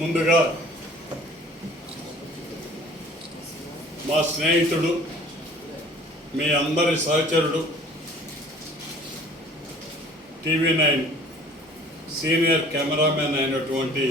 ముందుగా మా స్నేహితుడు మీ అందరి సహచరుడు TV9 సీనియర్ కెమెరామెన్ అయినటువంటి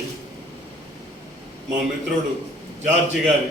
మా మిత్రుడు జార్జి గారి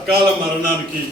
అకాల మరణానికి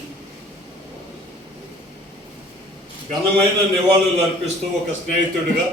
ఘనమైన నివాళులు అర్పిస్తూ ఒక స్నేహితుడిగా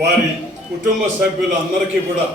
వారి కుటుంబ సభ్యులందరికీ కూడా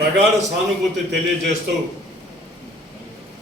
ప్రగాఢ సానుభూతి తెలియజేస్తూ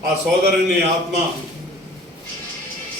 ఆ సోదరుని ఆత్మ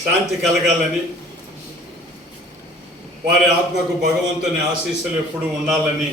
శాంతి కలగాలని, వారి ఆత్మకు భగవంతుని ఆశీస్సులు ఎప్పుడూ ఉండాలని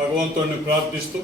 భగవంతుని ప్రార్థిస్తూ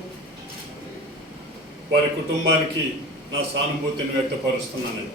వారి కుటుంబానికి నా సానుభూతిని వ్యక్తపరుస్తున్నాను.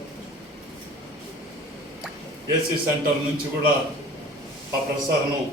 ఏసీ సెంటర్ నుంచి కూడా ఆ ప్రసారణం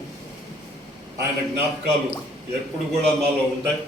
ఆయన జ్ఞాపకాలు ఎప్పుడు కూడా మాలో ఉంటాయి.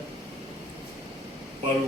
వారు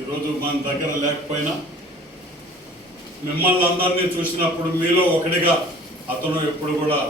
ఈరోజు మన దగ్గర లేకపోయినా మిమ్మల్ని అందరినీ చూసినప్పుడు మీలో ఒకటిగా అతను ఎప్పుడు కూడా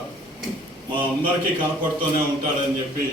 మా అందరికీ కనపడుతూనే ఉంటాడని చెప్పి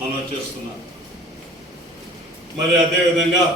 మనం చేస్తున్నాం. మరి అదేవిధంగా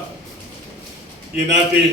ఈనాటి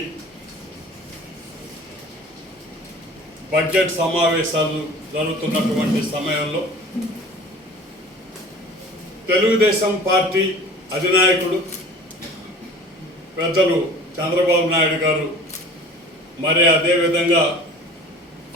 బడ్జెట్ సమావేశాలు జరుగుతున్నటువంటి సమయంలో తెలుగుదేశం పార్టీ అధినాయకుడు పెద్దలు చంద్రబాబు నాయుడు గారు, మరి అదేవిధంగా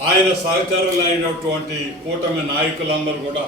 ఆయన సహచరులైనటువంటి కూటమి నాయకులందరూ కూడా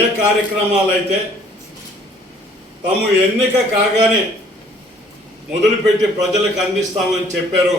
ఏ కార్యక్రమాలైతే తాము ఎన్నిక కాగానే మొదలుపెట్టి ప్రజలకు అందిస్తామని చెప్పారో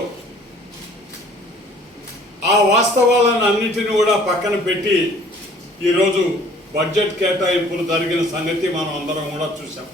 ఆ వాస్తవాలను అన్నిటిని కూడా పక్కన పెట్టి ఈరోజు బడ్జెట్ కేటాయింపులు జరిగిన సంగతి మనం అందరం కూడా చూసాం.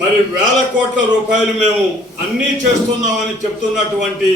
మరి వేల కోట్ల రూపాయలు మేము అన్నీ చేస్తున్నామని చెప్తున్నటువంటి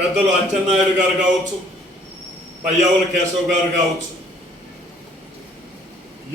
పెద్దలు అచ్చెన్నాయుడు గారు కావచ్చు, పయ్యావుల కేశవ్ గారు కావచ్చు,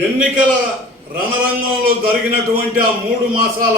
ఎన్నికల రణరంగంలో జరిగినటువంటి ఆ 3 మాసాల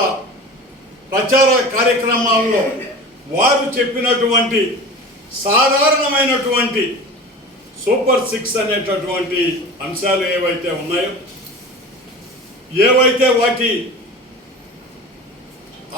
ప్రచార కార్యక్రమాల్లో వారు చెప్పినటువంటి సాధారణమైనటువంటి సూపర్ 6 అనేటటువంటి అంశాలు ఏవైతే ఉన్నాయో, ఏవైతే వాటి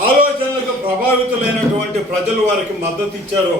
ఆలోచనలకు ప్రభావితులైనటువంటి ప్రజలు వారికి మద్దతు ఇచ్చారో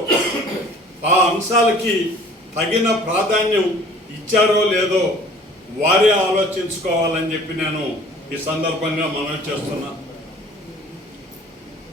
ఆ అంశాలకి తగిన ప్రాధాన్యం ఇచ్చారో లేదో వారే ఆలోచించుకోవాలని చెప్పి నేను ఈ సందర్భంగా మనవి చేస్తున్నా.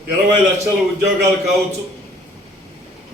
20 లక్షల ఉద్యోగాలు కావచ్చు,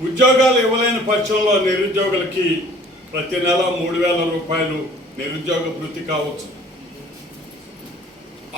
ఉద్యోగాలు ఇవ్వలేని పక్షంలో నిరుద్యోగులకి ప్రతి నెల 3,000 రూపాయలు నిరుద్యోగ భృతి కావచ్చు.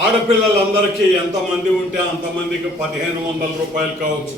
ఆడపిల్లలందరికీ ఎంతమంది ఉంటే అంతమందికి 1,500 రూపాయలు కావచ్చు.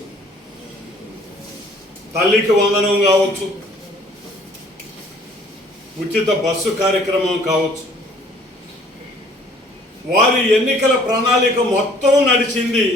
తల్లికి వందనం కావచ్చు, ఉచిత బస్సు కార్యక్రమం కావచ్చు. వారి ఎన్నికల ప్రణాళిక మొత్తం నడిచింది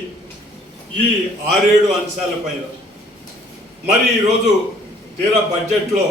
ఈ 6-7 అంశాలపైన. మరి ఈరోజు తీరా బడ్జెట్లో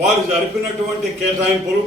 వారు జరిపినటువంటి కేటాయింపులు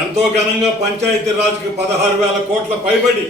ఎంతో ఘనంగా పంచాయతీరాజ్కి 16,000 కోట్ల పైబడి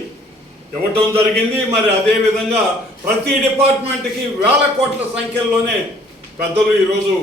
ఇవ్వటం జరిగింది. మరి అదేవిధంగా ప్రతి డిపార్ట్మెంట్కి వేల కోట్ల సంఖ్యలోనే పెద్దలు ఈరోజు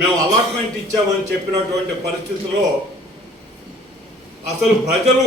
మేము అలాట్మెంట్ ఇచ్చామని చెప్పినటువంటి పరిస్థితుల్లో అసలు ప్రజలు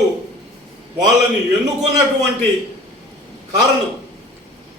వాళ్ళని ఎన్నుకున్నటువంటి కారణం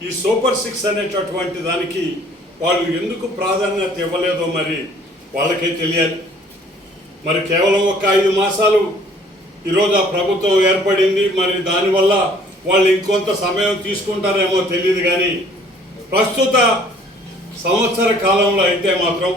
ఈ సూపర్ 6 అనేటటువంటి దానికి వాళ్ళు ఎందుకు ప్రాధాన్యత ఇవ్వలేదో మరి వాళ్ళకే తెలియాలి. మరి కేవలం ఒక 5 మాసాలు ఈరోజు ఆ ప్రభుత్వం ఏర్పడింది. మరి దానివల్ల వాళ్ళు ఇంకొంత సమయం తీసుకుంటారేమో తెలియదు, కానీ ప్రస్తుత సంవత్సర కాలంలో అయితే మాత్రం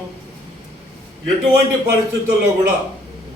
ఎటువంటి పరిస్థితుల్లో కూడా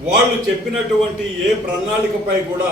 వాళ్ళు చెప్పినటువంటి ఏ ప్రణాళికపై కూడా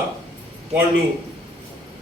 వాళ్ళు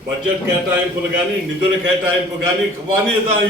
బడ్జెట్ కేటాయింపులు కానీ నిధుల కేటాయింపు కానీ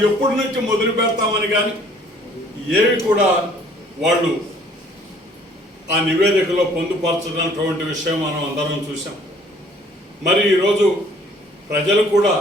ఎప్పటి నుంచి మొదలు పెడతామని కానీ ఏవి కూడా వాళ్ళు ఆ నివేదికలో పొందుపరచినటువంటి విషయం మనం అందరం చూసాం. మరి ఈరోజు ప్రజలు కూడా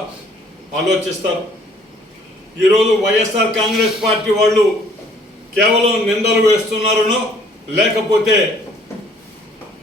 ఆలోచిస్తారు. ఈరోజు వైఎస్ఆర్ కాంగ్రెస్ పార్టీ వాళ్ళు కేవలం నిందలు వేస్తున్నారనో లేకపోతే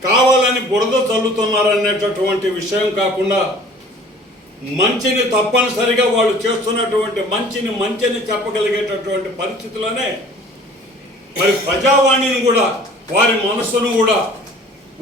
కావాలని బురద చల్లుతున్నారనేటటువంటి విషయం కాకుండా మంచిని తప్పనిసరిగా వాళ్ళు చేస్తున్నటువంటి మంచిని చెప్పగలిగేటటువంటి పరిస్థితుల్లోనే మరి ప్రజావాణిని కూడా వారి మనస్సును కూడా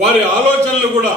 వారి ఆలోచనలు కూడా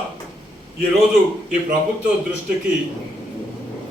ఈరోజు ఈ ప్రభుత్వ దృష్టికి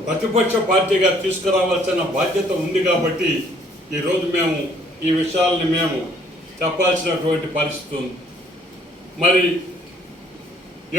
ప్రతిపక్ష పార్టీగా తీసుకురావాల్సిన బాధ్యత ఉంది కాబట్టి ఈరోజు మేము ఈ విషయాలని మేము చెప్పాల్సినటువంటి పరిస్థితి ఉంది. మరి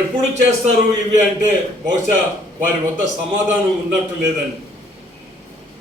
ఎప్పుడు చేస్తారు ఇవి అంటే బహుశా వారి వద్ద సమాధానం ఉన్నట్టు లేదండి.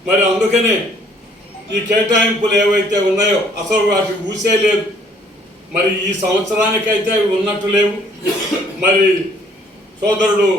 మరి అందుకనే ఈ కేటాయింపులు ఏవైతే ఉన్నాయో అసలు వాటికి ఊసే లేదు. మరి ఈ సంవత్సరానికైతే అవి ఉన్నట్టు లేవు. మరి సోదరుడు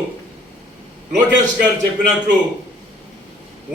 లోకేష్ గారు చెప్పినట్లు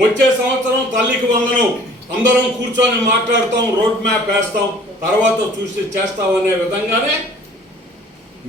వచ్చే సంవత్సరం తల్లికి వందనం అందరం కూర్చొని మాట్లాడతాం, రోడ్ మ్యాప్ వేస్తాం, తర్వాత చూసి చేస్తామనే విధంగానే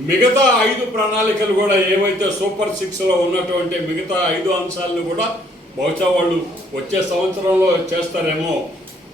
మిగతా 5 ప్రణాళికలు కూడా ఏవైతే సూపర్ 6లో ఉన్నటువంటి మిగతా 5 అంశాలను కూడా బహుశా వాళ్ళు వచ్చే సంవత్సరంలో చేస్తారేమో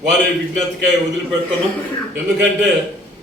వారి విజ్ఞతకై వదిలిపెడుతున్నాం. ఎందుకంటే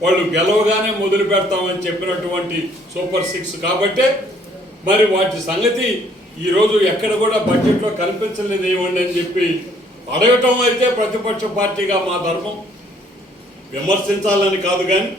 వాళ్ళు గెలవగానే మొదలు పెడతామని చెప్పినటువంటి సూపర్ 6 కాబట్టే మరి వాటి సంగతి ఈరోజు ఎక్కడ కూడా బడ్జెట్లో కనిపించలేదు ఏమండి అని చెప్పి అడగటం అయితే ప్రతిపక్ష పార్టీగా మా ధర్మం. విమర్శించాలని కాదు, కానీ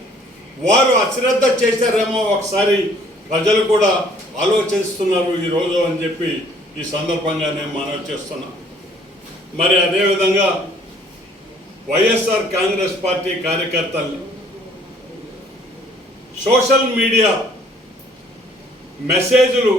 వారు అశ్రద్ధ చేశారేమో ఒకసారి ప్రజలు కూడా ఆలోచిస్తున్నారు ఈరోజు అని చెప్పి ఈ సందర్భంగా నేను మనవి చేస్తున్నా. మరి అదేవిధంగా వైఎస్ఆర్ కాంగ్రెస్ పార్టీ కార్యకర్తల్ని సోషల్ మీడియా మెసేజ్లు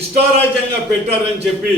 ఇష్టారాజ్యంగా పెట్టారని చెప్పి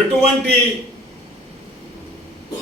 ఎటువంటి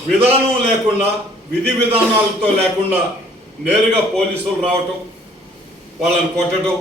విధానం లేకుండా విధి విధానాలతో లేకుండా నేరుగా పోలీసులు రావటం, వాళ్ళని కొట్టడం,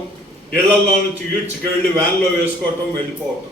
ఇళ్లలో నుంచి ఈడ్చుకెళ్ళి వ్యాన్లో వేసుకోవటం, వెళ్ళిపోవటం.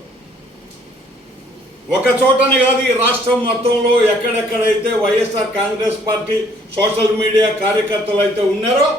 ఒక చోటని కాదు, ఈ రాష్ట్రం మొత్తంలో ఎక్కడెక్కడైతే YSR Congress party social media కార్యకర్తలు అయితే ఉన్నారో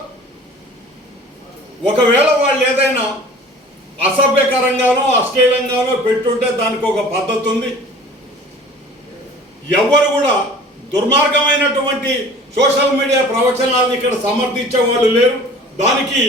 ఒకవేళ వాళ్ళు ఏదైనా అసభ్యకరంగానో అశ్లీలంగానో పెట్టుంటే దానికి ఒక పద్ధతి ఉంది. ఎవరు కూడా దుర్మార్గమైనటువంటి సోషల్ మీడియా ప్రవచనాలను ఇక్కడ సమర్థించే వాళ్ళు లేరు. దానికి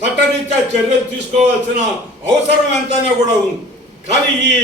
చట్టరీత్యా చర్యలు తీసుకోవాల్సిన అవసరం ఎంతైనా కూడా ఉంది. కానీ ఈ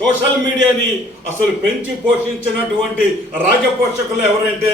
సోషల్ మీడియాని అసలు పెంచి పోషించినటువంటి రాజపోషకులు ఎవరంటే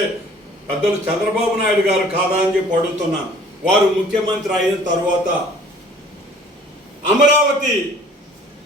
పెద్దలు చంద్రబాబు నాయుడు గారు కాదా అని చెప్పి అడుగుతున్నాను. వారు ముఖ్యమంత్రి అయిన తర్వాత అమరావతి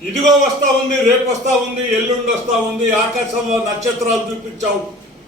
ఇదిగో వస్తూ ఉంది, రేపు వస్తూ ఉంది, ఎల్లుండి వస్తూ ఉంది, ఆకాశంలో నక్షత్రాలు చూపించాం,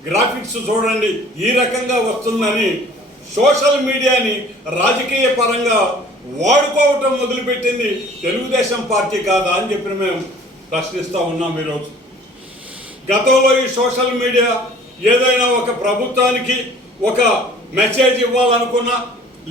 గ్రాఫిక్స్ చూడండి, ఈ రకంగా వస్తుందని సోషల్ మీడియాని రాజకీయ పరంగా వాడుకోవటం మొదలుపెట్టింది తెలుగుదేశం పార్టీ కాదా అని చెప్పి మేము ప్రశ్నిస్తూ ఉన్నాం ఈరోజు. గతంలో ఈ సోషల్ మీడియా ఏదైనా ఒక ప్రభుత్వానికి ఒక మెసేజ్ ఇవ్వాలనుకున్నా,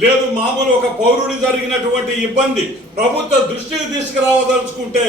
లేదు మామూలు ఒక పౌరుడి జరిగినటువంటి ఇబ్బంది ప్రభుత్వ దృష్టికి తీసుకురావదలుచుకుంటే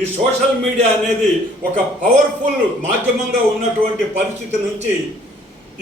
ఈ సోషల్ మీడియా అనేది ఒక పవర్ఫుల్ మాధ్యమంగా ఉన్నటువంటి పరిస్థితి నుంచి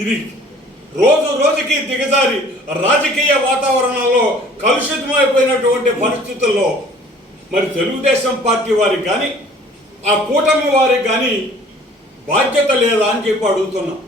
ఇది రోజు రోజుకి దిగజారి రాజకీయ వాతావరణంలో కలుషితమైపోయినటువంటి పరిస్థితుల్లో మరి తెలుగుదేశం పార్టీ వారికి కానీ ఆ కూటమి వారికి కానీ బాధ్యత లేదా అని చెప్పి అడుగుతున్నాం.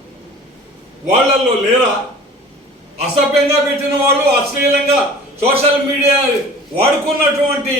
వాళ్ళల్లో లేరా? అసభ్యంగా పెట్టిన వాళ్ళు, అశ్లీలంగా సోషల్ మీడియా వాడుకున్నటువంటి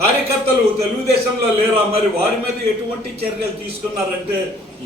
కార్యకర్తలు తెలుగుదేశంలో లేరా? మరి వారి మీద ఎటువంటి చర్యలు తీసుకున్నారంటే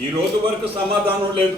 ఈ రోజు వరకు సమాధానం లేదు.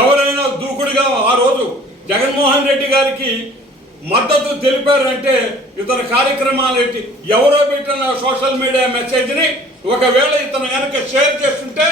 ఎవరైనా దూకుడుగా ఆ రోజు జగన్మోహన్ రెడ్డి గారికి మద్దతు తెలిపారంటే ఇతని కార్యక్రమాలు ఏంటి? ఎవరో పెట్టిన సోషల్ మీడియా మెసేజ్ని ఒకవేళ ఇతను కనుక షేర్ చేస్తుంటే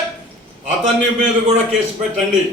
అతన్ని మీద కూడా కేసు పెట్టండి.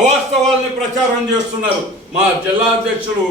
అవాస్తవాల్ని ప్రచారం చేస్తున్నారు. మా జిల్లా అధ్యక్షుడు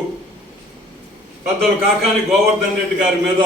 పెద్దలు కాకాని గోవర్ధన్ రెడ్డి గారి మీద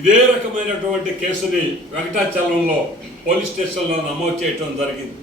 ఇదే రకమైనటువంటి కేసుని వెంకటాచలంలో పోలీస్ స్టేషన్లో నమోదు చేయటం జరిగింది.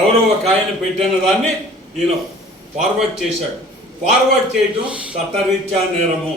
ఎవరో ఒక ఆయన పెట్టిన దాన్ని ఈయన ఫార్వర్డ్ చేశాడు. ఫార్వర్డ్ చేయటం చట్టరీత్యా నేరము.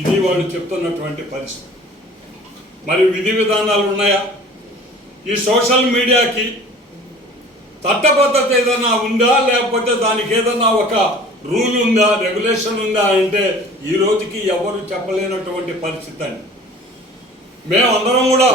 ఇది వాళ్ళు చెప్తున్నటువంటి పరిస్థితి. మరి విధి విధానాలు ఉన్నాయా? ఈ సోషల్ మీడియాకి చట్టబద్ధత ఏదైనా ఉందా, లేకపోతే దానికి ఏదైనా ఒక రూల్ ఉందా, రెగ్యులేషన్ ఉందా అంటే ఈ రోజుకి ఎవరు చెప్పలేనటువంటి పరిస్థితి అని. మేమందరం కూడా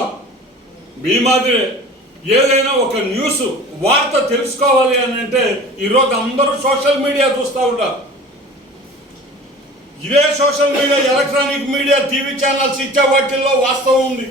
మీ మాదిరే ఏదైనా ఒక న్యూస్ వార్త తెలుసుకోవాలి అని అంటే ఈరోజు అందరూ సోషల్ మీడియా చూస్తూ ఉంటారు. ఇదే social media, electronic media, TV channels ఇచ్చే వాటిల్లో వాస్తవం ఉంది.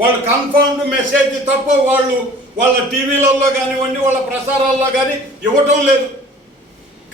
వాళ్ళు కన్ఫర్మ్డ్ మెసేజ్ తప్ప వాళ్ళు వాళ్ళ టీవీలలో కానివ్వండి, వాళ్ళ ప్రసారాల్లో కానీ ఇవ్వటం లేదు.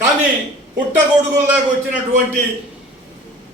కానీ పుట్టగొడుగుల్లాగా వచ్చినటువంటి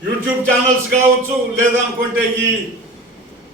యూట్యూబ్ ఛానల్స్ కావచ్చు, లేదనుకుంటే ఈ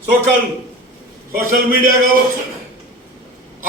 సోషల్ మీడియా కావచ్చు,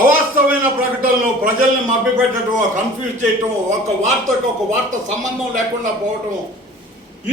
అవాస్తవమైన ప్రకటనలు ప్రజల్ని మభ్యపెట్టడం, కన్ఫ్యూజ్ చేయటం, ఒక వార్తకు ఒక వార్త సంబంధం లేకుండా పోవటం,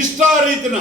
ఇష్టారీతిన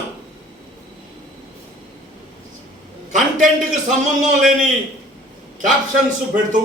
కంటెంట్కి సంబంధం లేని క్యాప్షన్స్ పెడుతూ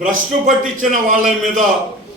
భ్రష్టు పట్టించిన వాళ్ళ మీద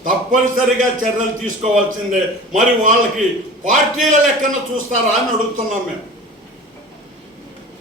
తప్పనిసరిగా చర్యలు తీసుకోవాల్సిందే. మరి వాళ్ళకి పార్టీల లెక్కన చూస్తారా అని అడుగుతున్నాం మేము.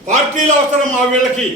పార్టీలు అవసరం ఆ వీళ్ళకి.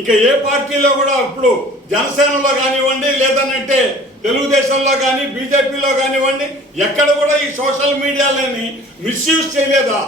ఇక ఏ పార్టీలో కూడా ఇప్పుడు జనసేనలో కానివ్వండి, లేదనంటే తెలుగుదేశంలో కానీ, బీజేపీలో కానివ్వండి, ఎక్కడ కూడా ఈ సోషల్ మీడియాలని మిస్యూజ్ చేయలేదా?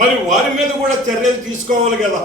మరి వారి మీద కూడా చర్యలు తీసుకోవాలి కదా.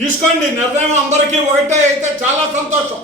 తీసుకోండి, నిర్ణయం అందరికీ ఒకటే అయితే చాలా సంతోషం.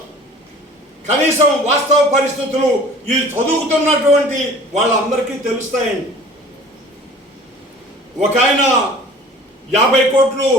కనీసం వాస్తవ పరిస్థితులు ఈ చదువుతున్నటువంటి వాళ్ళందరికీ తెలుస్తాయండి. ఒక ఆయన 50 కోట్లు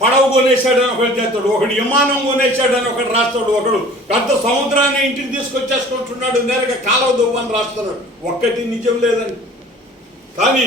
పడవ కొనేశాడని ఒకటి చేస్తాడు, ఒకడు విమానం కొనేశాడని ఒకటి రాస్తాడు, ఒకడు పెద్ద సముద్రాన్ని ఇంటికి తీసుకొచ్చేసుకుంటున్నాడు, నేరుగా కాలువ దువ్వని రాస్తున్నాడు. ఒక్కటి నిజం లేదండి. కానీ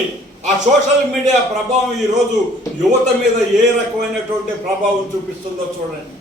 ఆ సోషల్ మీడియా ప్రభావం ఈరోజు యువత మీద ఏ రకమైనటువంటి ప్రభావం చూపిస్తుందో చూడండి.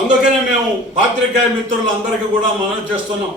అందుకనే మేము పాత్రికేయ మిత్రులందరికీ కూడా మనం చేస్తున్నాం,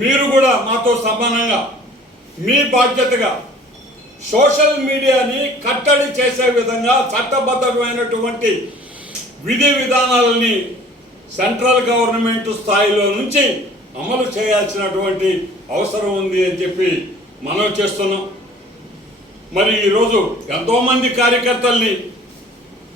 మీరు కూడా మాతో సమానంగా మీ బాధ్యతగా సోషల్ మీడియాని కట్టడి చేసే విధంగా చట్టబద్ధమైనటువంటి విధి విధానాలని సెంట్రల్ గవర్నమెంట్ స్థాయిలో నుంచి అమలు చేయాల్సినటువంటి అవసరం ఉంది అని చెప్పి మనం చేస్తున్నాం. మరి ఈరోజు ఎంతోమంది కార్యకర్తల్ని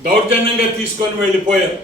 దౌర్జన్యంగా తీసుకొని వెళ్ళిపోయారు.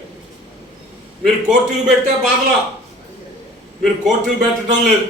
మీరు కోర్టుకు పెట్టే బాధలా, మీరు కోర్టుకు పెట్టడం లేదు.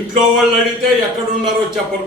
ఇంట్లో వాళ్ళు అడిగితే ఎక్కడున్నారో చెప్పరు.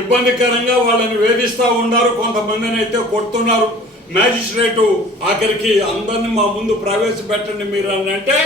ఇబ్బందికరంగా వాళ్ళని వేధిస్తూ ఉన్నారు, కొంతమందిని అయితే కొడుతున్నారు. మ్యాజిస్ట్రేటు ఆఖరికి అందరినీ మా ముందు ప్రవేశపెట్టండి మీరు అని అంటే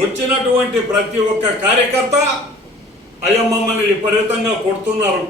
వచ్చినటువంటి ప్రతి ఒక్క కార్యకర్త అయ్యా మమ్మల్ని విపరీతంగా కొడుతున్నారు,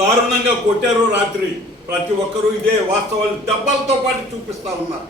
దారుణంగా కొట్టారు రాత్రి. ప్రతి ఒక్కరూ ఇదే వాస్తవాలు దెబ్బలతో పాటు చూపిస్తూ ఉన్నారు.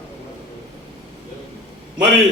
మరి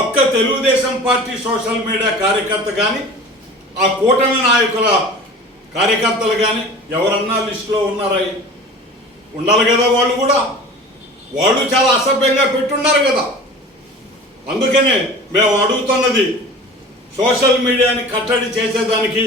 ఒక్క తెలుగుదేశం పార్టీ సోషల్ మీడియా కార్యకర్త కానీ, ఆ కూటమి నాయకుల కార్యకర్తలు కానీ ఎవరన్నా లిస్టులో ఉన్నారా? ఉండాలి కదా. వాళ్ళు చాలా అసభ్యంగా పెట్టున్నారు కదా. అందుకనే మేము అడుగుతున్నది, సోషల్ మీడియాని కట్టడి చేసేదానికి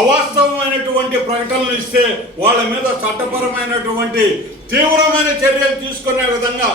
అవాస్తవమైనటువంటి ప్రకటనలు ఇస్తే వాళ్ళ మీద చట్టపరమైనటువంటి తీవ్రమైన చర్యలు తీసుకునే విధంగా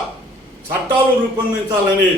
చట్టాలు రూపొందించాలని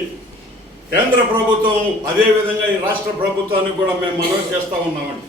కేంద్ర ప్రభుత్వం, అదేవిధంగా ఈ రాష్ట్ర ప్రభుత్వానికి కూడా మేము మనవి చేస్తూ ఉన్నామండి.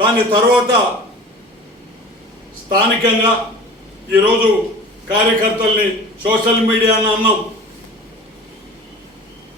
దాని తర్వాత స్థానికంగా ఈరోజు కార్యకర్తల్ని సోషల్ మీడియాను అన్నాం.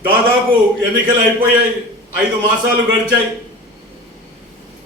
దాదాపు ఎన్నికలు అయిపోయాయి, 5 మాసాలు గడిచాయి.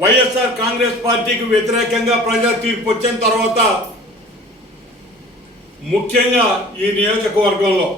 వైఎస్ఆర్ కాంగ్రెస్ పార్టీకి వ్యతిరేకంగా ప్రజా తీర్పు వచ్చిన తర్వాత ముఖ్యంగా ఈ నియోజకవర్గంలో,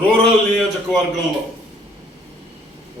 రూరల్ నియోజకవర్గంలో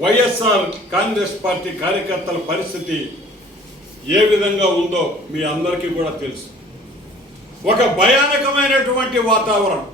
వైఎస్ఆర్ కాంగ్రెస్ పార్టీ కార్యకర్తల పరిస్థితి ఏ విధంగా ఉందో మీ అందరికీ కూడా తెలుసు. ఒక భయానకమైనటువంటి వాతావరణం,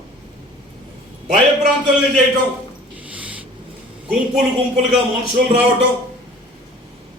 భయభ్రాంతుల్ని చేయటం, గుంపులుగా మనుషులు రావటం,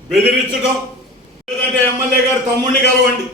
బెదిరించడం. లేదంటే ఎమ్మెల్యే గారు తమ్ముడిని కలవండి,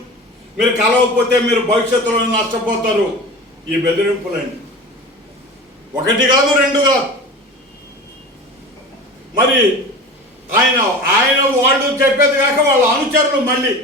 మీరు కలవకపోతే మీరు భవిష్యత్తులో నష్టపోతారు. ఈ బెదిరింపులండి. 1 కాదు 2 కాదు. మరి ఆయన వాళ్ళు చెప్పేది కాక వాళ్ళ అనుచరులు మళ్ళీ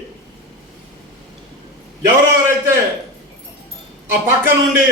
ఎవరెవరైతే ఆ పక్క నుండి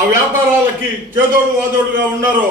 ఆ వ్యాపారాలకి చేదోడు వాదోడుగా ఉన్నారో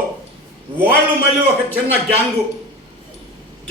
వాళ్ళు మళ్ళీ ఒక చిన్న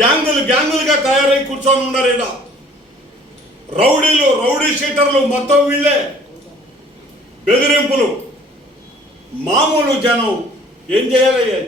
గ్యాంగులుగా తయారై కూర్చొని ఉన్నారు. ఇలా రౌడీ షీటర్లు మొత్తం వీళ్ళే. బెదిరింపులు. మామూలు జనం ఏం చేయాలయ్యాయి?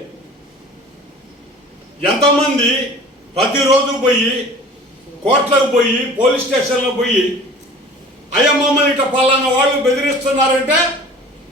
ఎంతమంది ప్రతిరోజు పోయి కోర్టులకు పోయి పోలీస్ స్టేషన్లో పోయి అయ్యా మమ్మల్ని ఇట్లా పలానా వాళ్ళు బెదిరిస్తున్నారంటే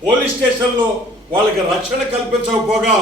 పోలీస్ స్టేషన్లో వాళ్ళకి రక్షణ కల్పించకపోగా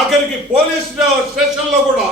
ఆఖరికి పోలీస్ స్టేషన్లో కూడా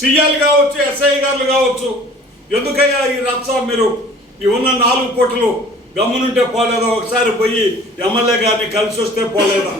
సీఎల్ కావచ్చు, ఎస్ఐ గారులు కావచ్చు, ఎందుకయ్యా ఈ రచ్చ, మీరు ఈ ఉన్న 4 పూటలు గమ్మునుంటే పోలేదా? ఒకసారి పోయి ఎమ్మెల్యే గారిని కలిసి వస్తే పోలేదా?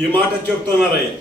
ఈ మాట చెప్తున్నారయ్యా.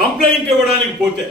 కంప్లైంట్ ఇవ్వడానికి పోతే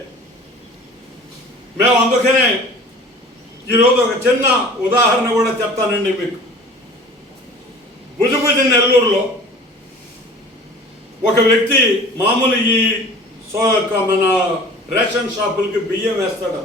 మేము అందుకనే ఈరోజు ఒక చిన్న ఉదాహరణ కూడా చెప్తానండి మీకు. భుజభుజ నెల్లూరులో ఒక వ్యక్తి మామూలు ఈ మన రేషన్ షాపులకి బియ్యం వేస్తాడు.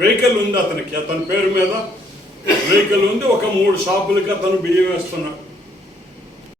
వెహికల్ ఉంది అతనికి, అతని పేరు మీద వెహికల్ ఉంది. ఒక 3 షాపులకి అతను బియ్యం వేస్తున్నాడు.